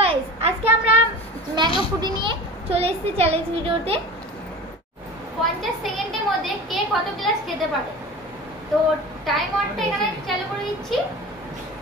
Guys আজকে আমরা mango foodie নিয়ে চলে এসেছি চ্যালেঞ্জ ভিডিওতে। 50 সেকেন্ডের মধ্যে কে কত গ্লাস খেতে পারে। তো টাইমারটা এখানে চালু করে দিচ্ছি।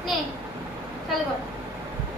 নে চালু কর।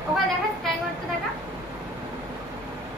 ওখানে দেখা টাইমারটা দেখা।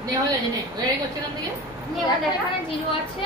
নে হয়ে গেছে, নে রেডি করছিলাম দিকে। নে ওখানে এখানে 0 আছে।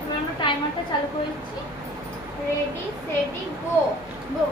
এবার আমরা টাইমারটা চালু করে দিচ্ছি। রেডি সেটি গো গো।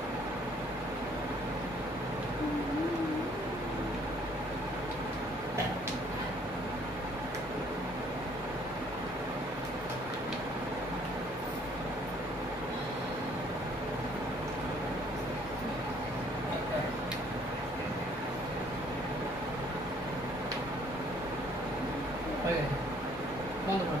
বন্ধ কর,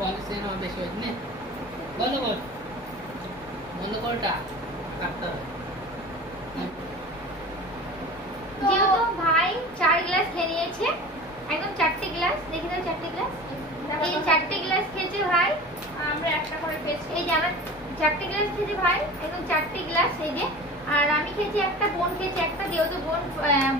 বন্ধ সেন বেশি হয়েছে নে, বন্ধ কর, বন্ধ করটা কাটতে হবে। যেহেতু ভাই 4 গ্লাস খেয়ে নিয়েছে, একদম 4টে গ্লাস দেখে দাও, 4টে গ্লাস এই 4টে গ্লাস খেয়েছে ভাই। আমরা একটা করে পেয়েছি। এই যে আমার 4টে গ্লাস খেয়েছে ভাই, একদম 4টে গ্লাস এই যে। আর আমি খেয়েছি একটা, বোন খেয়েছে একটা। যেহেতু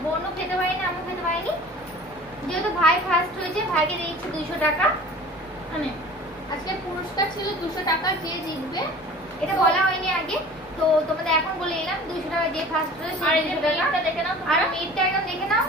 বোনও খেতে পারেনি, আমিও খেতে পারিনি। যেহেতু ভাই ফার্স্ট হয়েছে, ভাইকে দিয়েছি 200 টাকা। মানে আজকে পুরস্কার ছিল 200 টাকা, যে জিতবে এটা বলা হয়নি আগে, তো তোমাদের এখন বলে এলাম 200 টাকা যে ফার্স্ট হয়েছে। আর এই যে মিনিটটা দেখে নাও, আর মিনিটটা একদম দেখে নাও।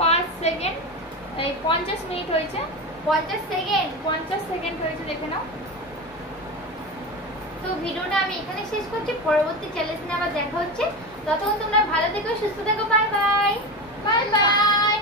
5 সেকেন্ড, এই 50 মিনিট হয়েছে, 50 সেকেন্ড 50 সেকেন্ড হয়েছে, দেখে নাও। তো ভিডিওটা আমি এখানে শেষ করছি। পরবর্তী চ্যালেঞ্জ নিয়ে আবার দেখা হচ্ছে। ততক্ষণ তোমরা ভালো থেকো, সুস্থ থেকো। Bye bye. Bye bye.